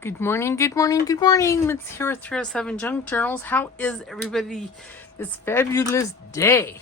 Good morning, good morning, good morning. It's here with 307 Junk Journals. How is everybody this fabulous day?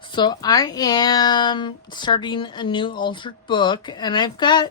So I am starting a new altered book, and I've got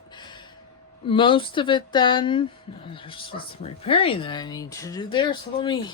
most of it done. There's just some repairing that I need to do there, so my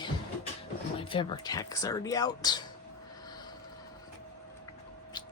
fabric tack is already out.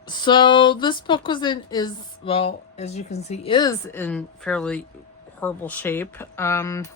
So this book as you can see, is in fairly horrible shape. And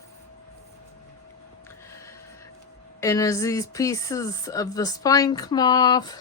as these pieces of the spine come off,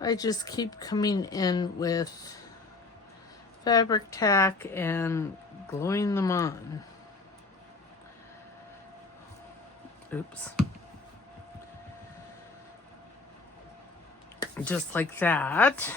I just keep coming in with fabric tack and gluing them on. Oops. Just like that.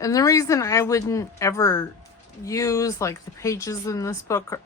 And the reason I wouldn't ever use like the pages in this book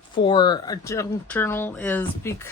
for a junk journal is because,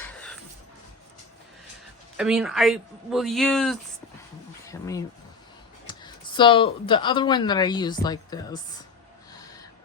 I will use, so the other one that I use like this,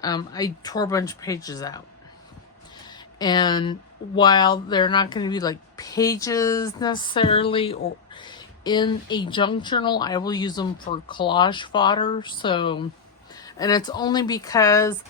I tore a bunch of pages out. And while they're not going to be like pages necessarily or in a junk journal, I will use them for collage fodder. So, and it's only because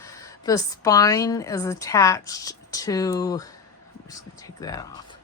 the spine is attached to, I'm just going to take that off,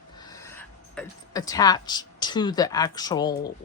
attached to the actual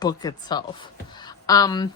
book itself. Now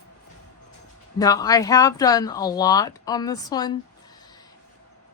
I have done a lot on this one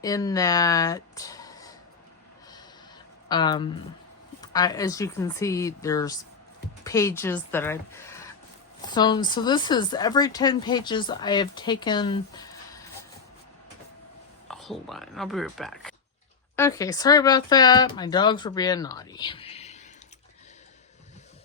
in that, as you can see, there's pages that I've sewn. So this is every 10 pages I have taken. Hold on, I'll be right back. Okay, sorry about that. My dogs were being naughty.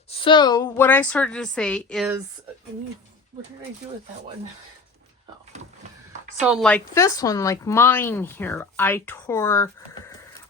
So what I started to say is, what did I do with that one? Oh. So like this one, like mine here, I took,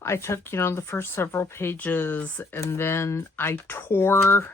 the first several pages, and then I tore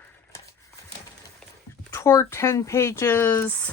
10 pages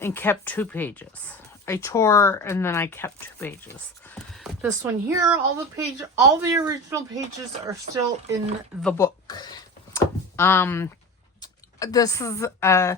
and kept 2 pages. I tore and then I kept 2 pages. This one here, all the original pages are still in the book. This is, I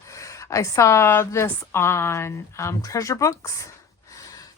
saw this on Treasure Books.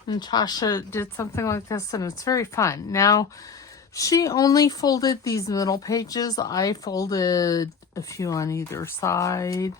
Natasha did something like this, and it's very fun. Now, she only folded these middle pages. I folded a few on either side.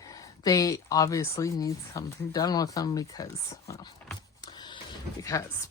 They obviously need something done with them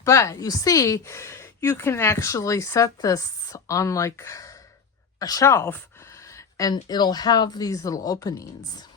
but you see, you can actually set this on like a shelf, and it'll have these little openings.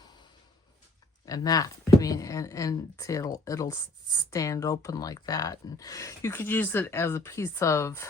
And that, and see, it'll stand open like that. And you could use it as a piece of,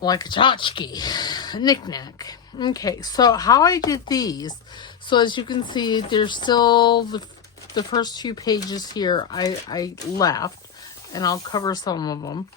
like a tchotchke, a knick-knack. Okay, so how I did these, so as you can see, there's still the first few pages here I left, and I'll cover some of them.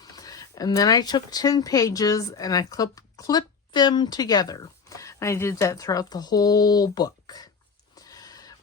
And then I took 10 pages and I clipped them together. And I did that throughout the whole book.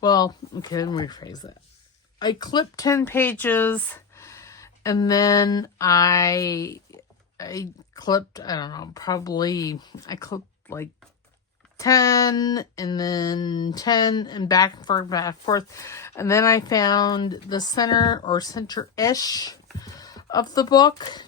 Well, okay, let me rephrase that. I clipped 10 pages, and then I clipped, I clipped like 10, and then 10, and back and forth. And then I found the center or center-ish of the book,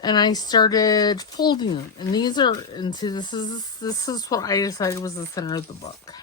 and I started folding them. And this is what I decided was the center of the book.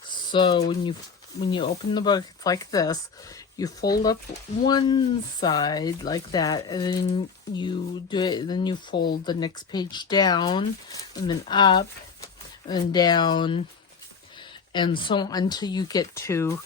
So when you open the book, it's like this. You fold up one side like that, and then you do it, and then you fold the next page down, and then up, and then down, and so on until you get to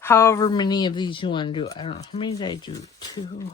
however many of these you want to do. I don't know. How many did I do? 2,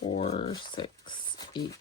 4, 6, 8,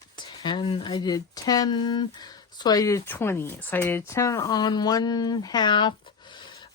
10. I did 10, so I did 20. So I did 10 on one half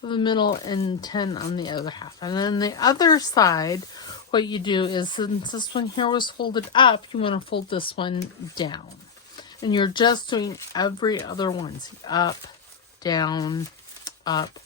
of the middle and 10 on the other half. And then the other side, what you do is, since this one here was folded up, you want to fold this one down. And you're just doing every other one. See, up, down, up,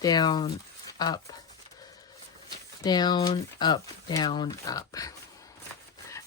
down, up, down, up, down, up.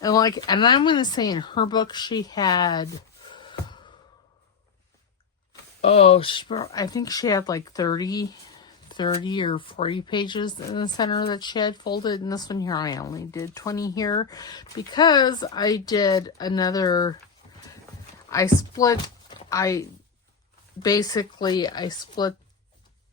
And I'm going to say in her book she had, I think she had like 30 or 40 pages in the center that she had folded. And this one here, I only did 20 here because I did another, I split the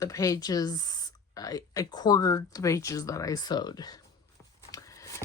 pages, I quartered the pages that I sewed.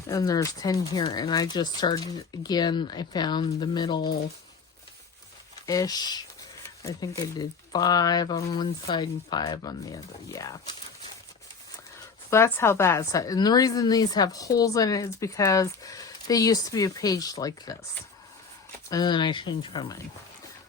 And there's 10 here, and I just started again. I found the middle-ish. I think I did 5 on one side and 5 on the other. Yeah. So that's how that's set. And the reason these have holes in it is because they used to be a page like this. And then I changed my mind.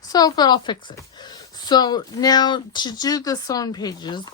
So, but I'll fix it. So now to do the sewn pages,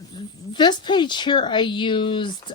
this page here I used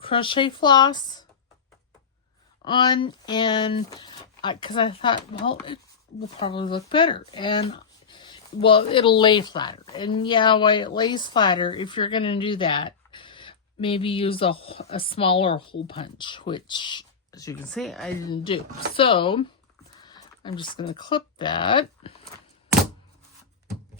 crochet floss on, and because I thought, well, it will probably look better, and well, it'll lay flatter. And yeah, why it lays flatter, if you're gonna do that, maybe use a smaller hole punch, which as you can see I didn't do. So I'm just gonna clip that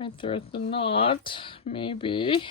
right there at the knot, maybe.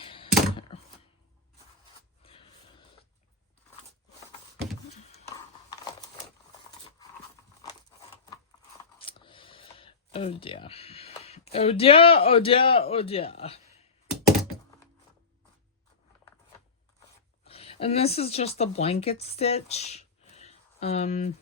Oh dear. Oh dear, oh dear, oh dear. And this is just a blanket stitch. And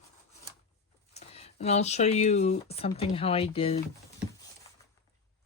I'll show you something how I did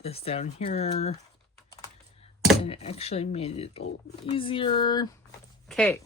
this down here. And it actually made it a little easier. Okay.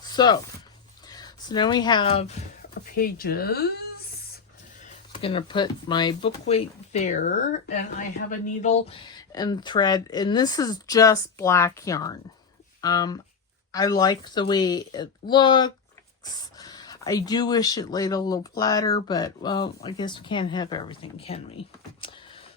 So now we have our pages. Gonna put my book weight there, and I have a needle and thread, and this is just black yarn. I like the way it looks. I do wish it laid a little flatter, but well, I guess we can't have everything, can we?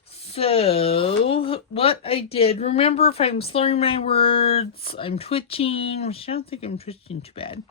So what I did, remember, if I'm slurring my words, I'm twitching, which I don't think I'm twitching too bad.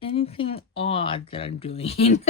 Anything odd that I'm doing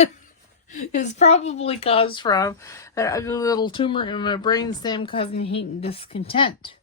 is probably caused from that ugly little tumor in my brainstem causing heat and discontent.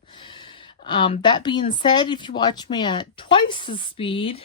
That being said, if you watch me at twice the speed,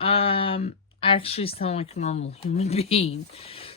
I actually sound like a normal human being.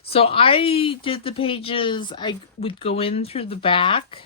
So I did the pages, I would go in through the back,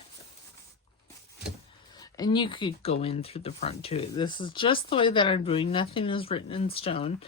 and you could go in through the front too. This is just the way that I'm doing. Nothing is written in stone.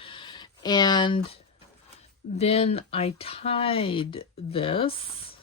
And then I tied this.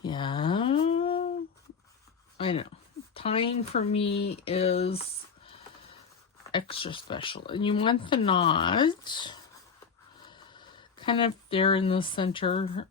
Yeah, I know. Tying for me is extra special. And you want the knot kind of there in the center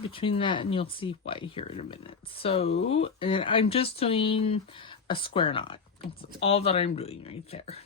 between that, and you'll see why here in a minute. So, and I'm just doing a square knot. That's all that I'm doing right there.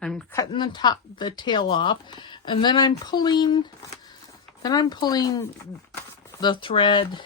I'm cutting the tail off, and then I'm pulling the thread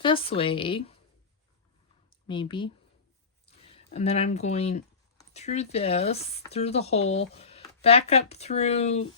this way, maybe, and then I'm going through the hole, back up through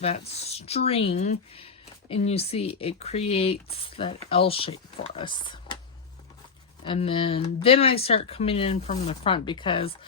that string, and you see it creates that L shape for us. And then I start coming in from the front because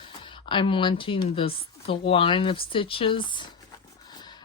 I'm wanting the line of stitches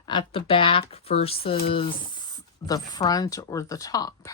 at the back versus the front or the top.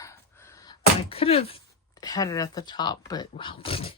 I could have had it at the top, but well, it's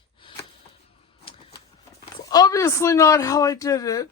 obviously not how I did it.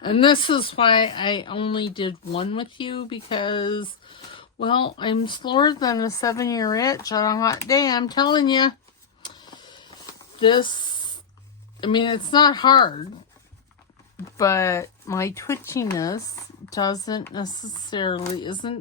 And this is why I only did one with you, because, well, I'm slower than a 7-year itch on a hot day, I'm telling you. This, I mean, it's not hard, but my twitchiness isn't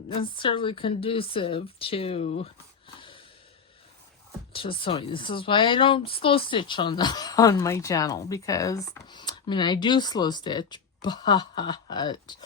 necessarily conducive to to sewing. This is why I don't slow stitch on on my channel, because I mean I do slow stitch, but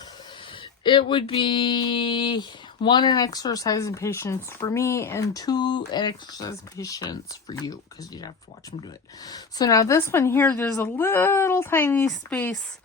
it would be 1, an exercise in patience for me, and 2, an exercise in patience for you, because you'd have to watch them do it. So now this one here, there's a little tiny space.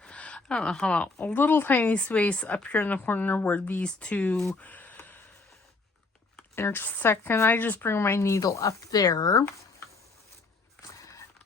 I don't know how, a little tiny space up here in the corner where these two intersect, and I just bring my needle up there,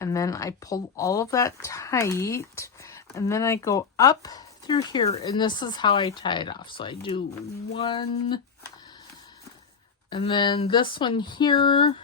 and then I pull all of that tight, and then I go up through here, and this is how I tie it off. So I do 1, and then this one here,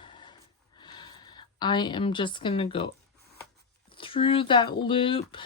I am just going to go through that loop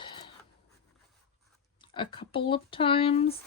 a couple of times,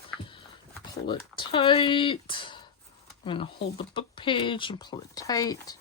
pull it tight. I'm going to hold the book page and pull it tight,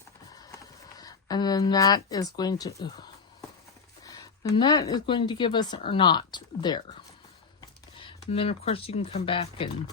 and then that is going to, give us our knot there. And then, of course, you can come back and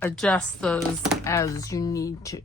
adjust those as you need to.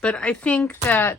But I think that,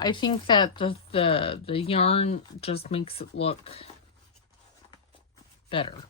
I think that the yarn just makes it look better.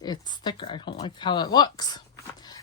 It's thicker. I don't like how that looks.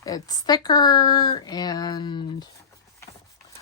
It's thicker, and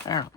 I don't know.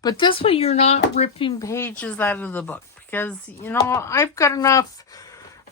But this way you're not ripping pages out of the book. Because, you know, I've got enough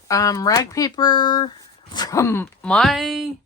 rag paper from my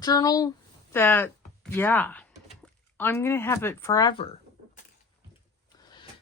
journal that, yeah, I'm going to have it forever.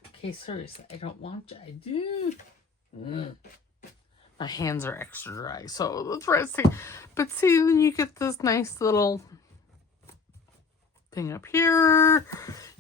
Okay, seriously, I don't want to. I do. My hands are extra dry, so that's right. But see, then you get this nice little thing up here.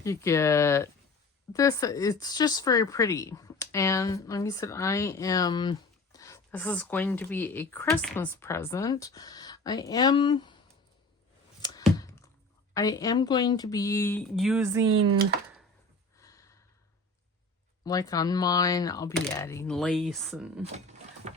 You get this. It's just very pretty. And like I said, this is going to be a Christmas present. I am going to be using, like on mine, I'll be adding lace and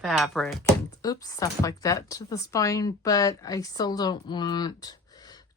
fabric and stuff like that to the spine, but I still don't want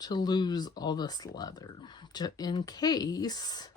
to lose all this leather, in case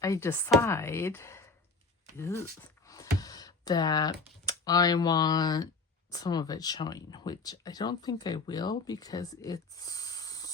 I decide that I want some of it showing, which I don't think I will, because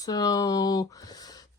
the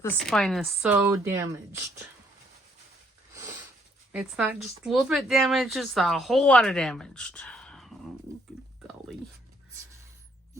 spine is so damaged. It's not just a little bit damaged, it's a whole lot of damaged. Oh, good golly.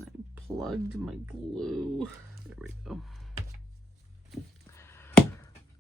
I plugged my glue. There we go.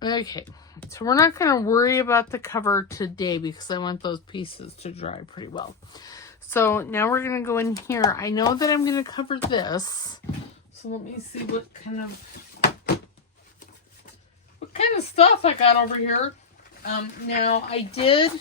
Okay, so we're not going to worry about the cover today because I want those pieces to dry pretty well. So now we're going to go in here. I know that I'm going to cover this. So let me see what kind of stuff I got over here. Now I did,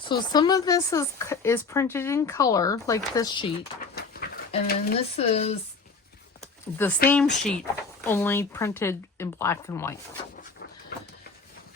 so some of this is printed in color, like this sheet. And then this is the same sheet, only printed in black and white.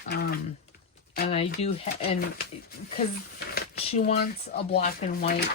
And I do, and because she wants a black and white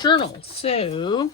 journal, so,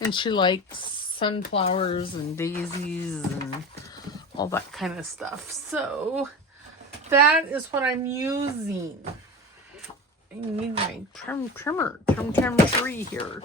and she likes sunflowers and daisies and all that kind of stuff. So that is what I'm using. I need my trim tree here.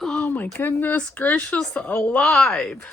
Oh my goodness gracious alive.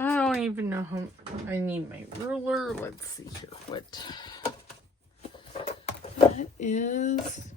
I don't even know how. I need my ruler. Let's see here. What that is.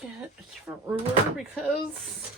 Get a different ruler because.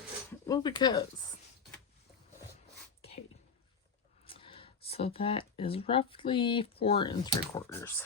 Okay. So that is roughly 4 3/4.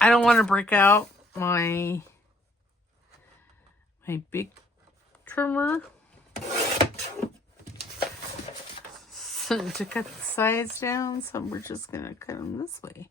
I don't want to break out my big trimmer to cut the sides down, so we're just going to cut them this way.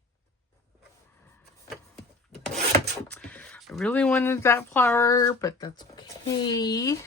I really wanted that flower, but that's okay.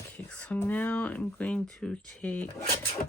Okay, so now I'm going to take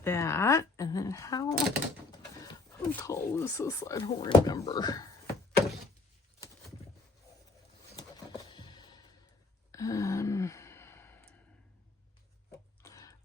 that, and then how tall is this? I don't remember.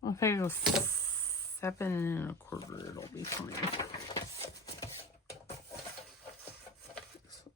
If I go 7 1/4, it'll be fine. So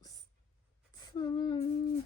7.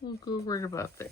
We'll go right about there.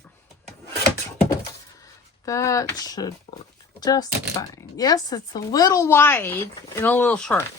That should work just fine. Yes, it's a little wide and a little short.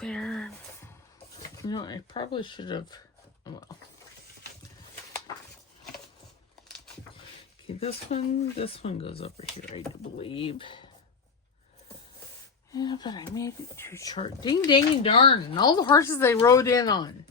There. You know, I probably should have, well. Okay, this one goes over here, I do believe. Yeah, but I made it too short. Ding, dang, darn. And all the horses they rode in on.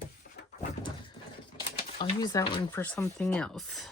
I'll use that one for something else.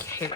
Okay.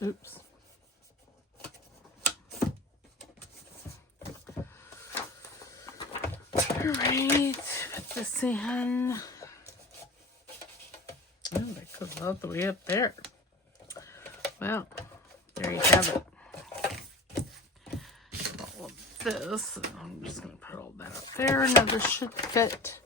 Oops. All right, put this in. Oh, that goes all the way up there. Well, there you have it. All of this. I'm just going to put all that up there. Now this should fit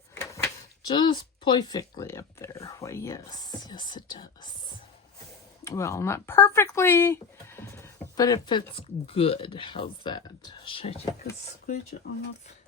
just perfectly up there. Why, yes. Yes, it does. Well, not perfectly, but it fits good. How's that? Should I take a squidge off?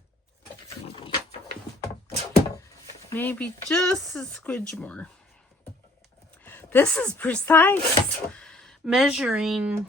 Maybe just a squidge more. This is precise measuring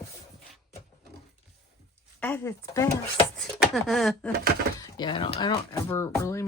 at its best. Yeah, I don't ever really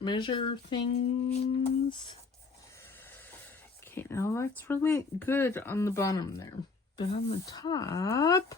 measure things. Okay, now that's really good on the bottom there. But on the top,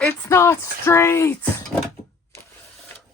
it's not straight.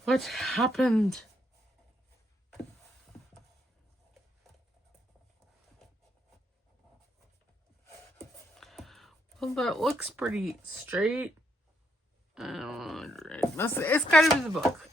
What happened? Well, that looks pretty straight. I don't know. It's got to be the book.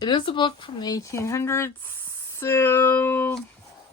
It is a book from the 1800s. So,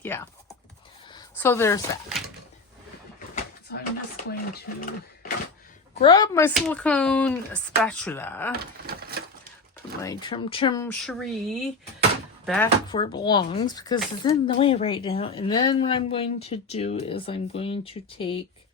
yeah. So there's that. So I'm just going to grab my silicone spatula. Put my Trim Cherie back where it belongs because it's in the way right now. And then what I'm going to do is I'm going to take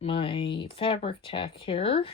my fabric tack here.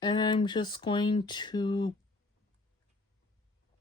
And I'm just going to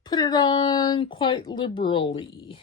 put it on quite liberally.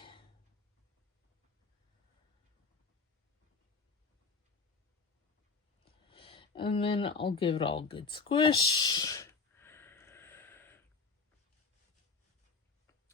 And then I'll give it all a good squish.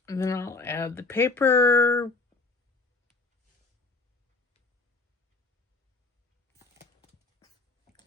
And then I'll add the paper.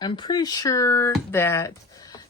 I'm pretty sure that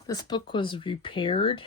this book was repaired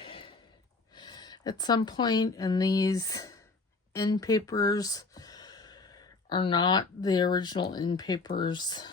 at some point, and these end papers are not the original end papers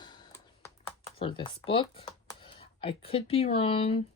for this book. I could be wrong.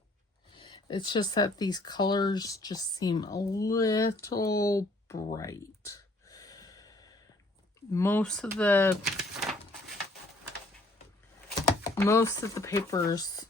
It's just that these colors just seem a little bright. Most of the papers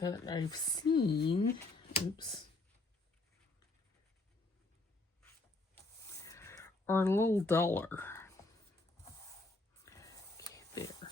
that I've seen, oops, are a little duller. Okay, there.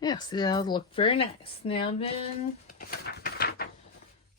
Yeah, see, that would look very nice. Now then,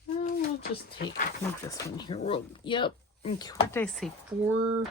we'll just take, I think this one here. Yep. Okay, what did I say? 4.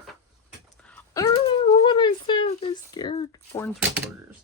I don't remember what I said. I'm scared. 4 3/4.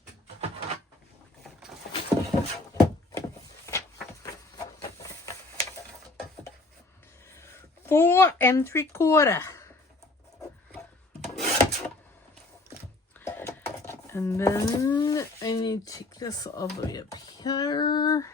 Four and 3/4. And then I need to take this all the way up here.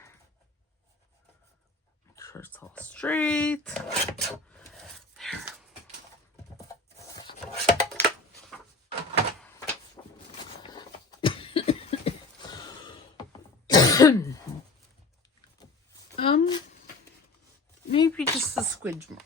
Make sure it's all straight. There. Maybe just a squidge more.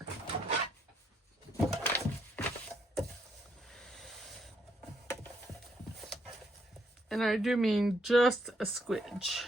And I do mean just a squidge.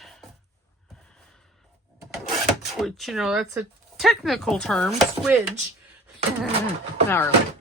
Which, you know, that's a technical term, squidge. Not really.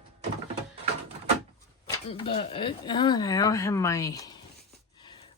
But I don't have my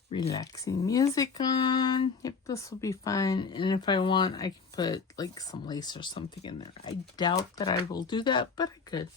relaxing music on. Yep, this will be fine. And if I want, I can put like some lace or something in there. I doubt that I will do that, but I could.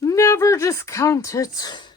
Never discount it.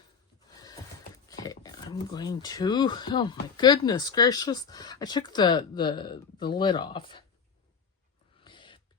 Okay, I'm going to, oh my goodness gracious. I took the lid off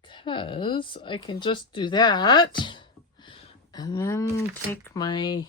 because I can just do that and then take my,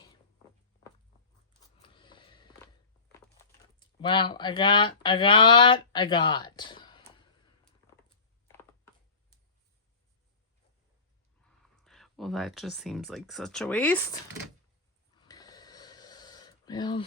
wow, I got. Well, that just seems like such a waste. Well,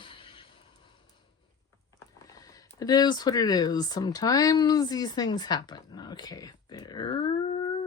it is what it is. Sometimes these things happen. Okay, there.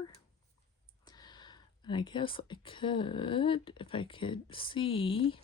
And I guess I could, if I could see.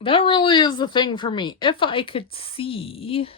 That really is the thing for me. If I could see,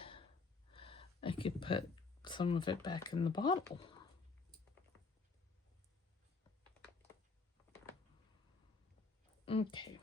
I could put some of it back in the bottle. Okay.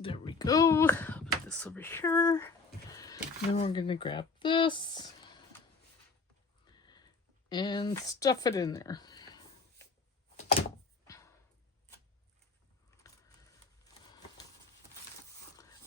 There we go. I'll put this over here. Then we're going to grab this and stuff it in there.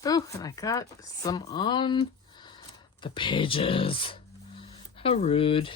Oh, and I got some on the pages. How rude.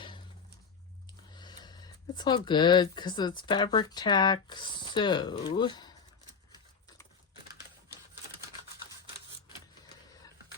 It's all good because it's fabric tack, so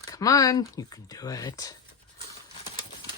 come on, you can do it.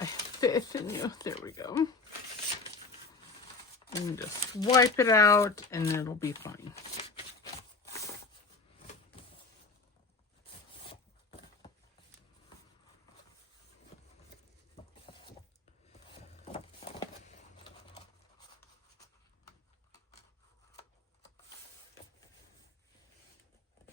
I have faith in you. There we go. And just wipe it out and it'll be fine.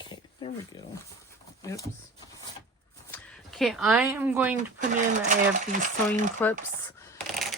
Okay, there we go. Oops. Okay, I am going to put in, I have these sewing clips.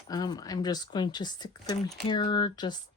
I'm just going to stick them here just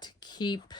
to keep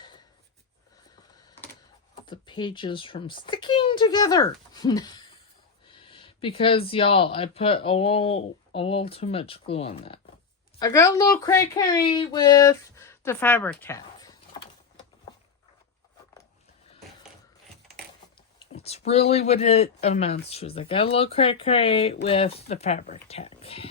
the pages from sticking together. Because, y'all, I put a little too much glue on that. I got a little cray-cray with the fabric tack. It's really what it amounts to. Is I got a little cray-cray with the fabric tack.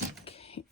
Okay.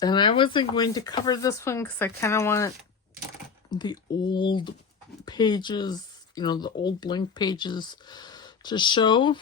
And I wasn't going to cover this one because I kind of want the old pages, you know, the old blank pages to show.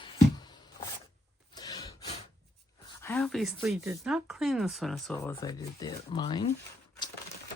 I obviously did not clean this one as well as I did mine.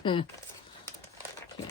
Okay,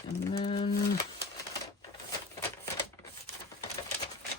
and then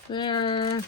there.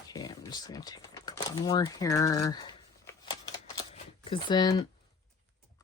Okay, I'm just going to take a couple more here because then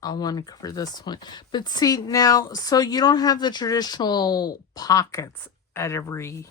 I want to cover this one. But see, now, so you don't have the traditional pockets at every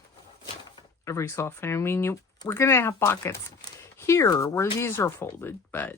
so often. I mean, we're going to have pockets here where these are folded, but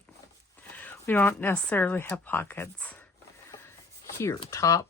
we don't necessarily have pockets here, top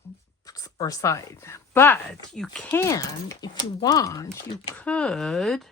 or side. But you can, if you want, you could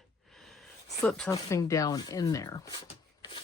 slip something down in there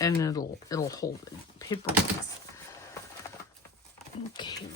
and it'll hold it. Paper wings. Okay,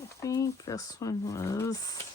I think this one was,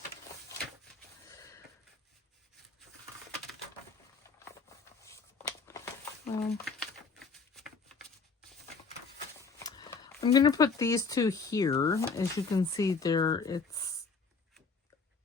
I'm going to put these two here. As you can see there, it's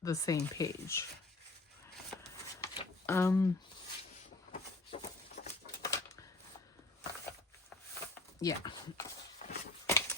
the same page. Yeah.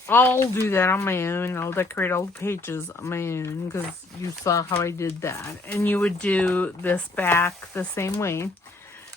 I'll do that on my own. I'll decorate all the pages on my own because you saw how I did that. And you would do this back the same way.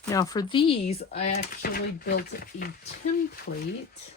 Now for these, I actually built a template.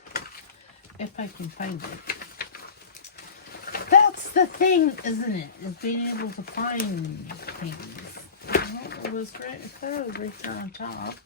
If I can find it. That's the thing, isn't it? Is being able to find things. Well, it was right, I thought it was right there on top.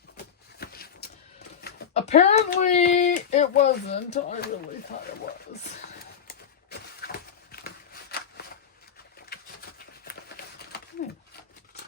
Apparently, it wasn't. I really thought it was.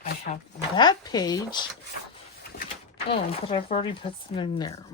I have that page. Oh, but I've already put something there.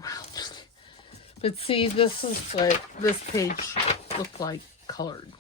But see, this is what this page looked like colored.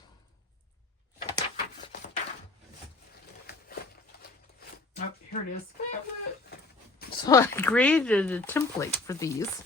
Oh, here it is. So I created a template for these.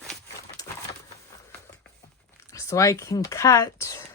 So I can cut,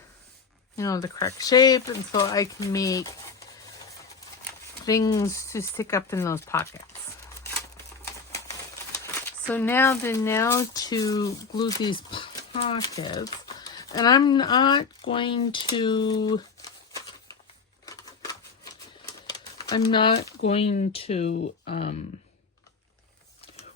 the correct shape, and so I can make things to stick up in those pockets. So now to glue these pockets, and I'm not going to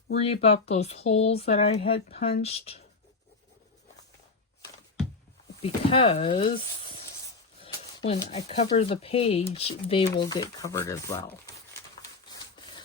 worry about those holes that I had punched, because when I cover the page, they will get covered as well.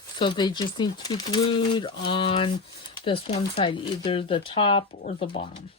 So they just need to be glued on this one side, either the top or the bottom.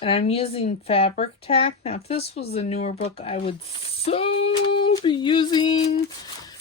And I'm using fabric tack. Now, if this was a newer book, I would so be using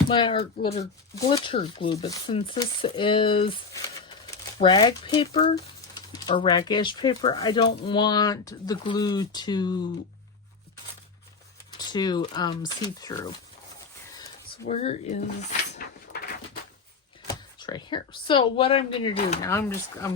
my art glitter glue. But since this is rag paper or ragish paper, I don't want the glue to see through. So where is... It's right here. So what I'm going to do now, I'm going to... I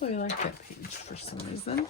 really like that page for some reason.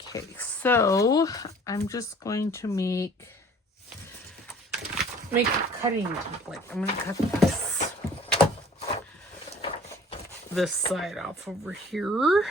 Okay, so I'm just going to make a cutting template. I'm going to cut this side off over here.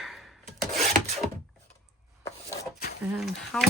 And how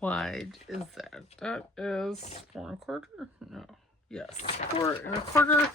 wide is that? That is 4 1/4? No. Yes, 4 1/4.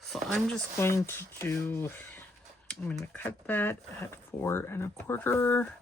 So I'm just going to do... I'm going to cut that at 4 1/4.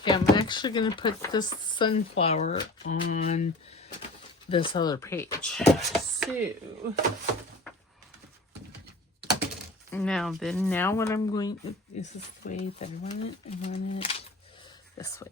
Okay, I'm actually going to put this sunflower on this other page. So now what I'm going to, is this the way that I want it? I want it this way.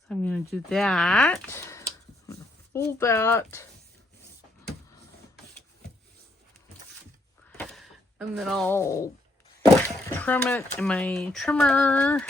So I'm going to do that. I'm going to fold that. And then I'll trim it in my trimmer.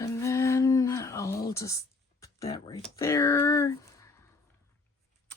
And then I'll just put that right there.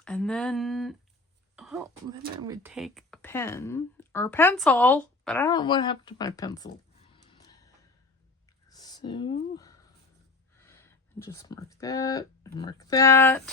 And then, then I would take a pen or a pencil, but I don't know what happened to my pencil. So, just mark that, and mark that.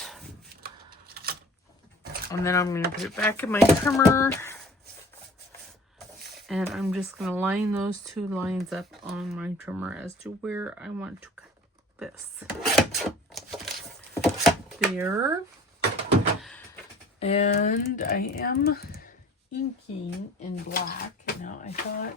And then I'm going to put it back in my trimmer. And I'm just going to line those 2 lines up on my trimmer as to where I want to cut this. There. And I am inking in black. Now I thought,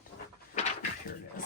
here it is.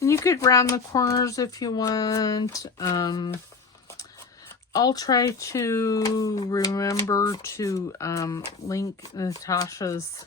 And you could round the corners if you want. I'll try to remember to link Natasha's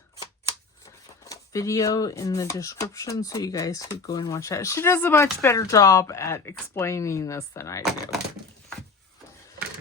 video in the description so you guys could go and watch that. She does a much better job at explaining this than I do.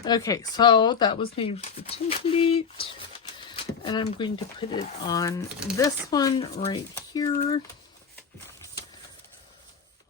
Okay, so that was made with the template. And I'm going to put it on this one right here.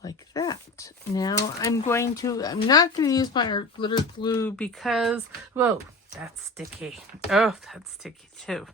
Like that. Now I'm not going to use my art glitter glue because, whoa, that's sticky. Oh, that's sticky too.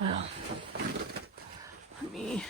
Well, let me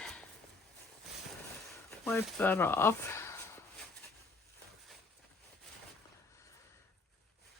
wipe that off.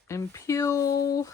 And peel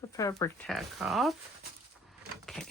the fabric tack off. Okay.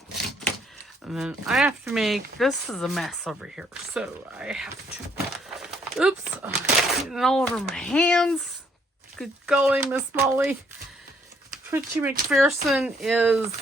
And then I have to make, this is a mess over here. So I have to, oops, it's getting all over my hands. Good golly, Miss Molly. Tracie McPherson is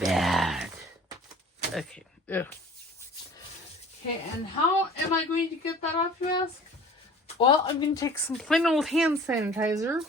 bad. Okay. Ugh. Okay, and how am I going to get that off, you ask? Well, I'm going to take some plain old hand sanitizer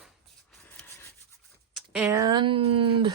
and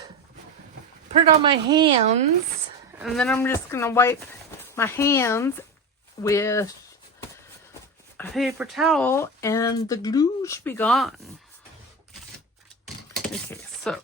put it on my hands, and then I'm just going to wipe my hands with a paper towel, and the glue should be gone. Okay, so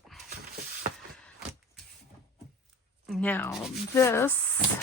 now this,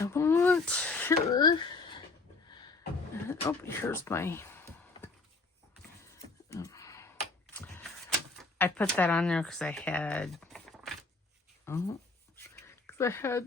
I want here, oh, here's my, I put that on there because I had,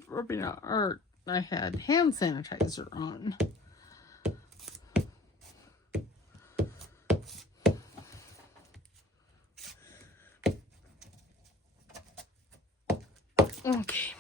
rubbing out art, I had hand sanitizer on. Okay.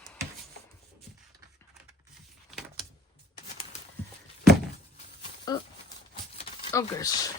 Oh gosh.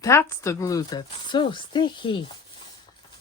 That's the glue that's so sticky.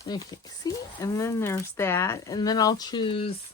Okay, see? And then there's that. And then I'll choose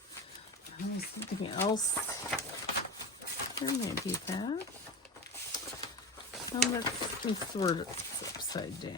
something else. There may be that. No, that's the word it's upside down.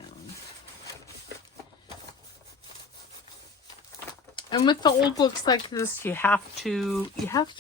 And with the old books like this, you have to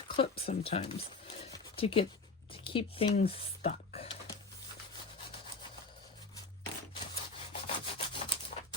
clip sometimes to keep things stuck.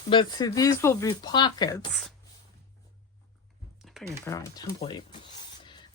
But see, these will be pockets. If I can find my template.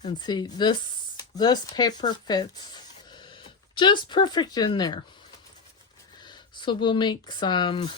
And see, this paper fits just perfect in there. So we'll make some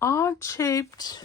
odd shaped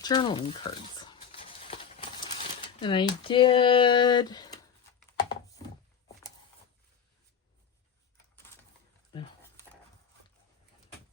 journaling cards. And I did, oh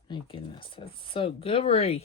my goodness, that's so goobery.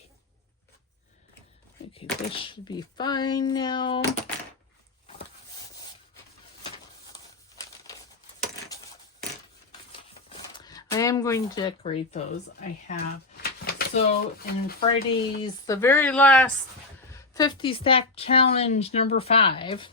Okay, this should be fine now. I am going to decorate those. I have, so in Friday's, the very last 50 stack challenge number 5,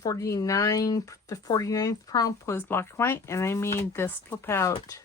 49, the 49th prompt was black and white, and I made this flip out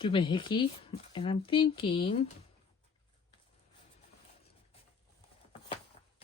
doohickey, and I'm thinking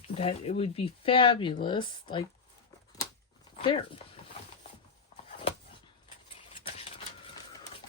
that it would be fabulous, like there.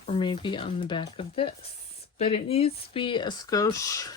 Or maybe on the back of this. But it needs to be a skosh.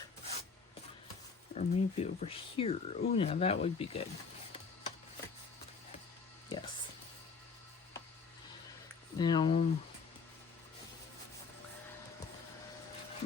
Or maybe over here. Oh, now that would be good. Yes. Now, am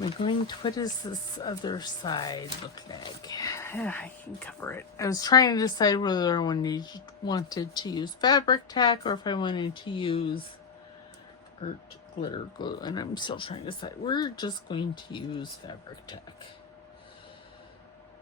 I going to, what does this other side look like? Yeah, I can cover it. I was trying to decide whether I wanted to use fabric tack or if I wanted to use art glitter glue, and I'm still trying to decide. We're just going to use fabric tack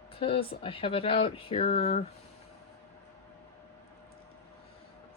because I have it out here.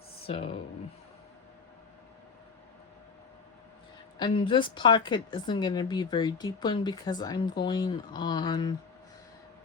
So, and this pocket isn't going to be a very deep one because I'm going on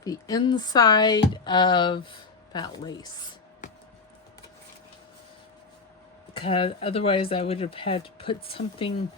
the inside of that lace. because otherwise I would have had to put something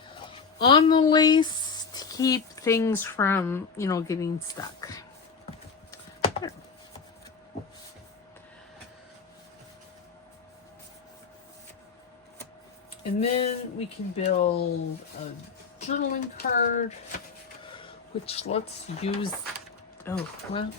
on the lace to keep things from, you know, getting stuck. There. And then we can build a journaling card, which let's use, oh, well,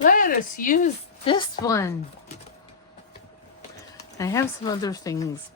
let us use this one. I have some other things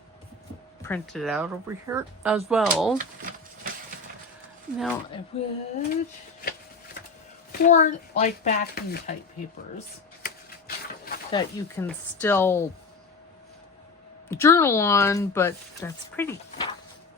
printed out over here as well. Now I would, or like backing type papers that you can still journal on, but that's pretty.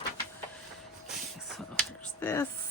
Okay, so there's this.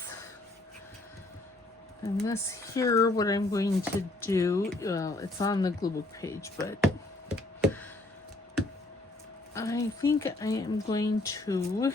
And this here, what I'm going to do, well, it's on the glue book page, but I think I am going to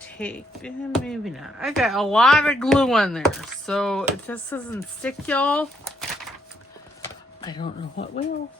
take, maybe not. I got a lot of glue on there, so if this doesn't stick, y'all, I don't know what will.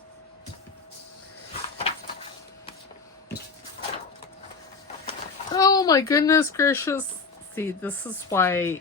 Oh my goodness gracious. See, this is why,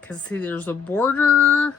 because see, there's a border.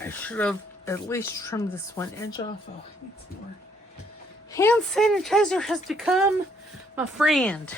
I should have at least trimmed this one edge off. Oh, I need some more. Hand sanitizer has become my friend.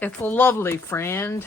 It's a lovely friend.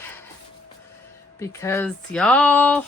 Because, y'all,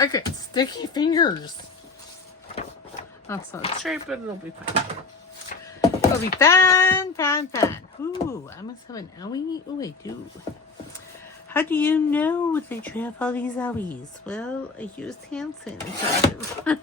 I got sticky fingers. That's not straight, but it'll be fine. It'll be fine, fine, fine. Ooh, I must have an owie. Ooh, I do. How do you know that you have all these owies? Well, I used hand sanitizer.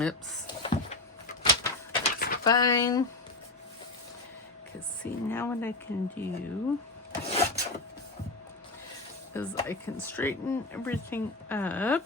Oops. That's fine. Because see, now what I can do is I can straighten everything up.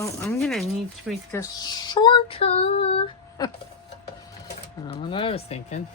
Oh, I'm gonna need to make this shorter. I don't know what I was thinking.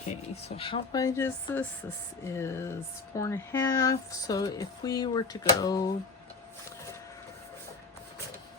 Okay, so how wide is this? This is 4.5. So if we were to go,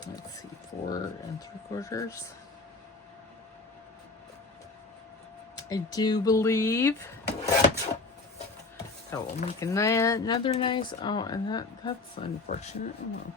let's see, 4 3/4. I do believe that will make another nice. Oh, and that's unfortunate. Oh.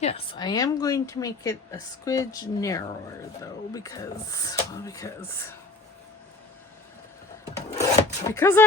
Yes, I am going to make it a squidge narrower though, because I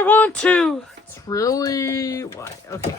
want to. It's really why. Okay.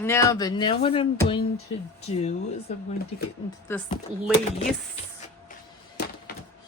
Now what I'm going to do is I'm going to get into this lace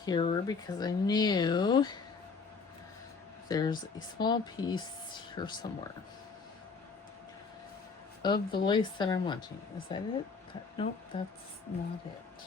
here because I knew there's a small piece here somewhere of the lace that I'm wanting. Is that it? Nope, that's not it.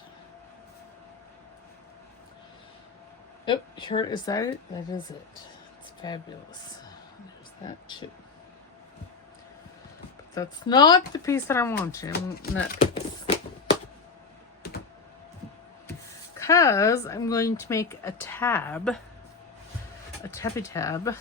Yep, here, is that it? That is it. It's fabulous. There's that too. But that's not the piece that I'm wanting. That piece. Because I'm going to make a tab. A tabby tab. A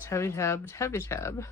tabby tab. Tabby tab.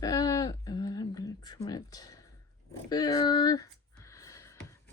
That, and then I'm going to trim it there,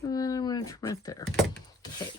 and then I'm going to trim it there. Okay.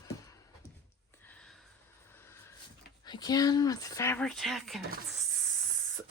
Again with fabric tech, and it's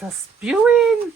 a spewing.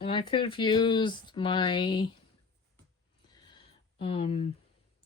And I could have used my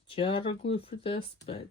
Giotto glue for this, but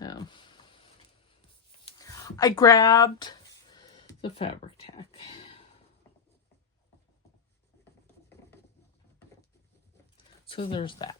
no. I grabbed the fabric tack. So there's that.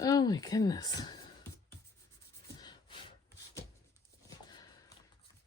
Oh my goodness.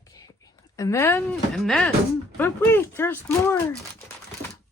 Okay. And then, but wait, there's more.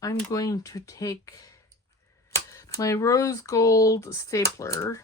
I'm going to take my rose gold stapler.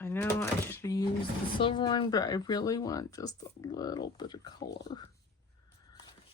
I know I should use the silver one, but I really want just a little bit of color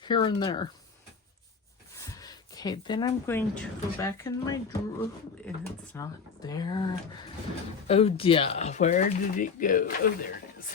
here and there. Okay, then I'm going to go back in my drawer, and it's not there. Oh dear, where did it go? Oh, there it is.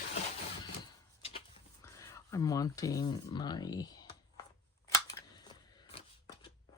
I'm wanting my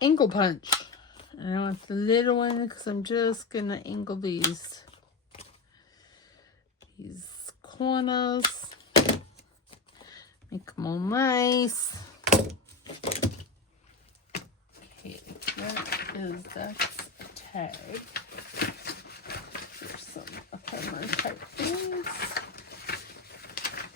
angle punch. And I want the little one because I'm just going to angle these corners. Make them all nice. Okay, that's a tag. There's some ephemera type things.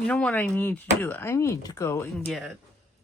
You know what I need to do? I need to go and get,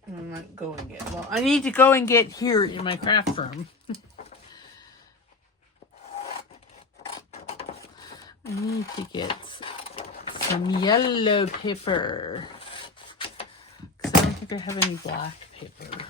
I need to go and get here in my craft room. I need to get some yellow paper. Because I don't think I have any black paper.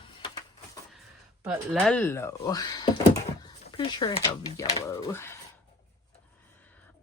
But yellow. Pretty sure I have yellow.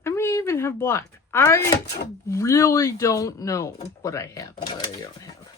I may even have black. I really don't know what I have and what I don't have.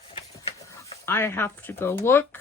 I have to go look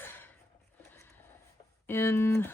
in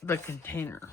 the container.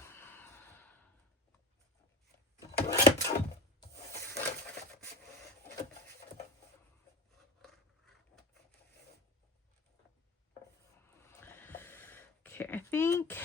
Okay, I think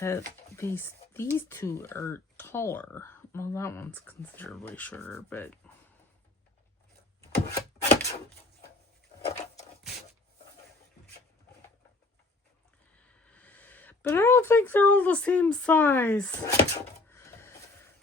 that these two are taller. Well, that one's considerably shorter, but I don't think they're all the same size,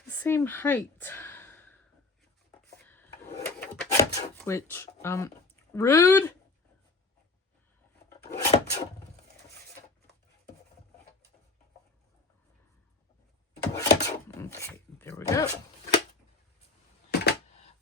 the same height. Which, rude. Okay, there we go.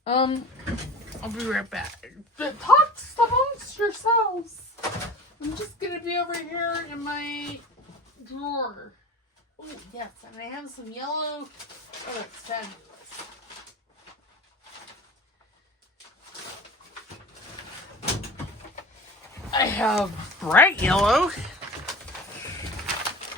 I'll be right back. But talk amongst yourselves. I'm just gonna be over here in my drawer. Oh, yes, and I have some yellow. Oh, it's fabulous. I have bright yellow,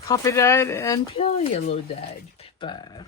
coffee dyed, and pale yellow dyed paper.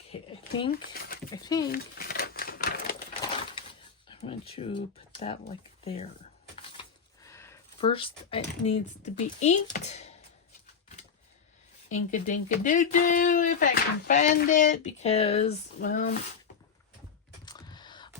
Okay, I think I'm going to put that like there. First, it needs to be inked. Ink-a-dink-a-doo-doo, if I can find it, because, well,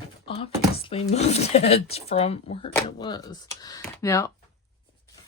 I obviously moved it from where it was. Now,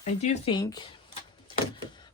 I do think that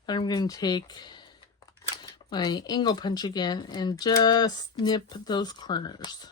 I'm going to take my angle punch again and just snip those corners.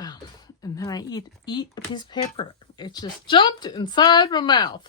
Oh, and then I eat a piece of paper. It just jumped inside my mouth.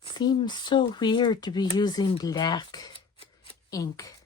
Seems so weird to be using black ink.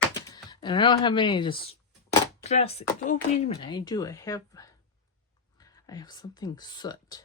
And I don't have any distress. Oh, wait a minute. I do. I have something soot.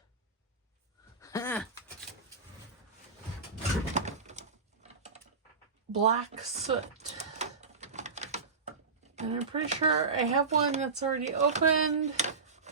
Black soot. And I'm pretty sure I have one that's already opened.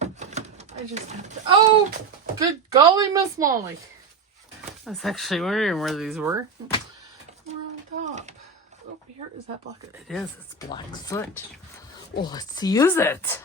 I just have to... Oh! Good golly, Miss Molly. I was actually wondering where these were. We're on top. Over here, is that black? It is. It's black soot. Well, let's use it.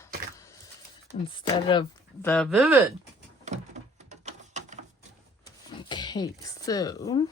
Instead of the Vivid. Okay, so...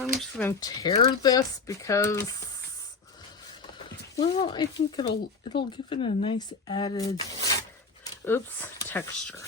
I'm just going to tear this because, well, I think it'll give it a nice added, texture.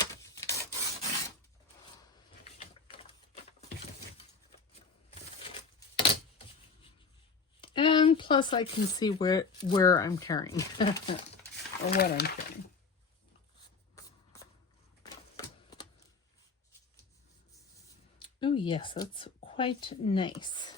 And plus I can see where I'm tearing or what I'm tearing. Oh yes, that's quite nice.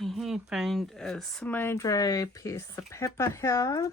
I find a semi-dry piece of paper here.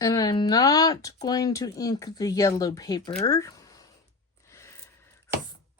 And I'm not going to ink the yellow paper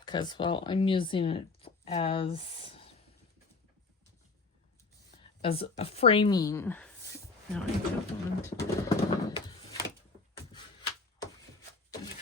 because, well, I'm using it as a framing. No, I don't want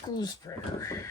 glue spreader.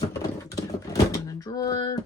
In the drawer.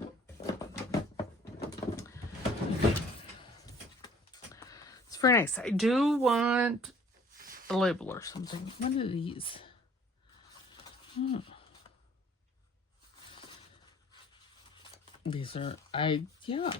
It's very nice. I do want a label or something. What are these? These are, yeah.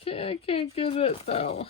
Okay, I can't get it though.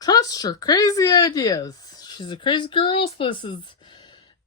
Trust her crazy ideas. She's a crazy girl, so this is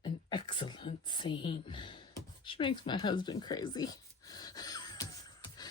an excellent scene. She makes my husband crazy.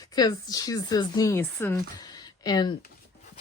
Because she's his niece and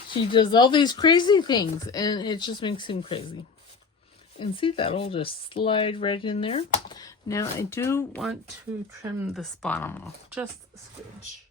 she does all these crazy things and it just makes him crazy. And see, that'll just slide right in there. Now I do want to trim this bottom off just a smidge.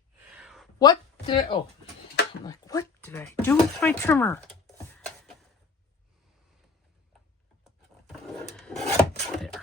What did I, oh, I'm like, what did I do with my trimmer? There.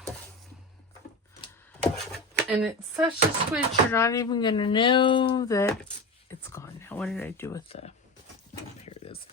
And it's such a switch, you're not even going to know that it's gone. Now, what did I do with the... Oh, here it is.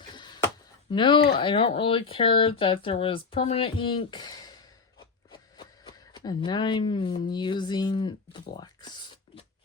No, I don't really care that there was permanent ink. And now I'm using the blacks.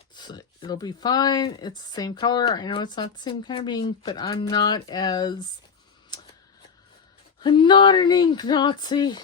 So it'll be fine. It's the same color. I know it's not the same kind of ink, but I'm not an ink Nazi.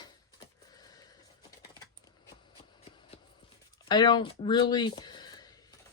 I don't really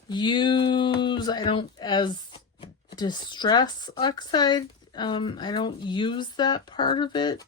use, as distress oxide, I don't use that part of it.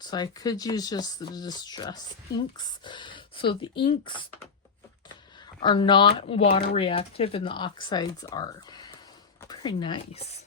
So I could use just the distress inks. So the inks are not water reactive and the oxides are. Very nice.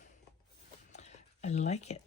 I like it.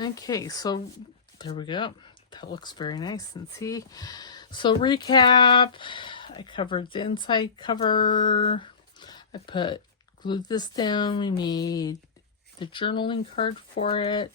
Okay, so there we go. That looks very nice. And see, so recap, I covered the inside cover. I glued this down. We made the journaling card for it.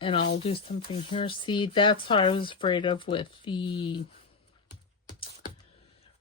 And I'll do something here. See, that's what I was afraid of with the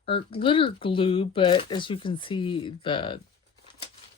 glitter glue, but as you can see, the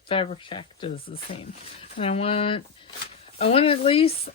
fabric tack does the same. And I want at least,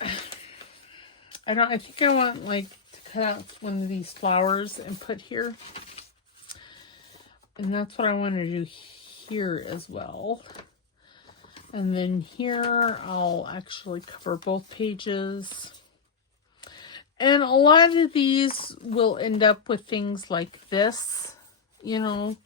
I think I want like to cut out one of these flowers and put here. And that's what I want to do here as well. And then here, I'll actually cover both pages. And a lot of these will end up with things like this, you know.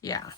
Yeah.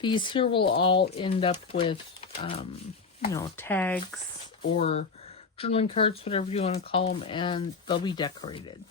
These here will all end up with, you know, tags or journaling cards, whatever you want to call them, and they'll be decorated.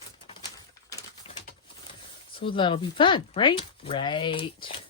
So that'll be fun, right? Right.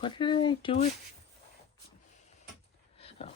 What did I do with? Oh.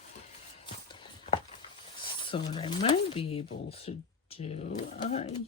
So what I might be able to do,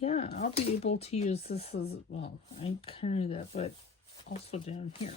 yeah, I'll be able to use this as, well, I kind of knew that, but also down here.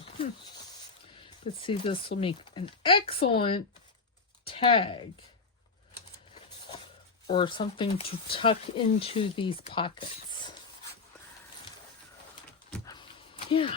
But see, this will make an excellent tag or something to tuck into these pockets. Yeah.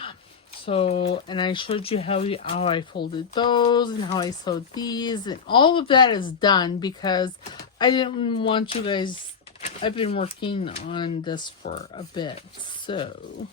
So, and I showed you how I folded those and how I sewed these, and all of that is done because I didn't want you guys I've been working on this for a bit, so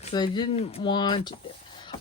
because I didn't want,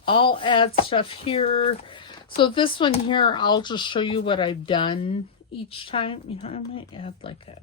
I'll add stuff here. So this one here, I'll just show you what I've done each time. You know, I might add like a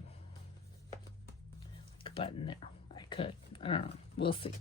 button there. I could. I don't know. We'll see.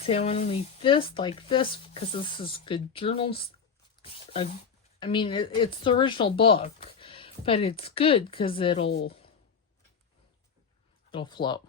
See, I want to leave this like this because this is good journals. I mean, it's the original book, but it's good because it'll flow.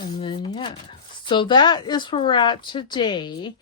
And then, yeah. So that is where we're at today.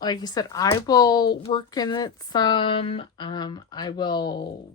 Like I said, I will work in it some. I will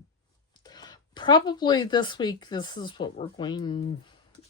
probably this week, this is what we're going...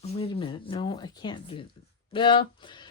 Wait a minute. No, I can't do that. Yeah,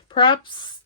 perhaps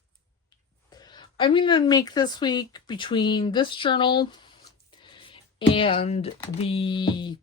I'm going to make this week between this journal and the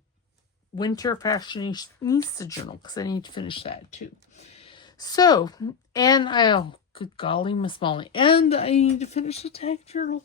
Winter Fashionista journal, because I need to finish that too. So, and good golly, Miss Molly, and I need to finish the tag journal.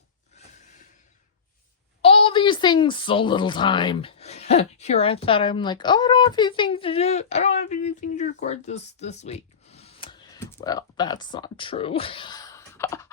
All these things, so little time. Here I thought, I'm like, oh, I don't have anything to do. I don't have anything to record this week. Well, that's not true.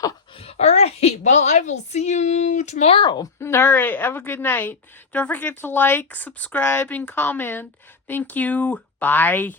All right. Well, I will see you tomorrow. All right. Have a good night. Don't forget to like, subscribe, and comment. Thank you. Bye.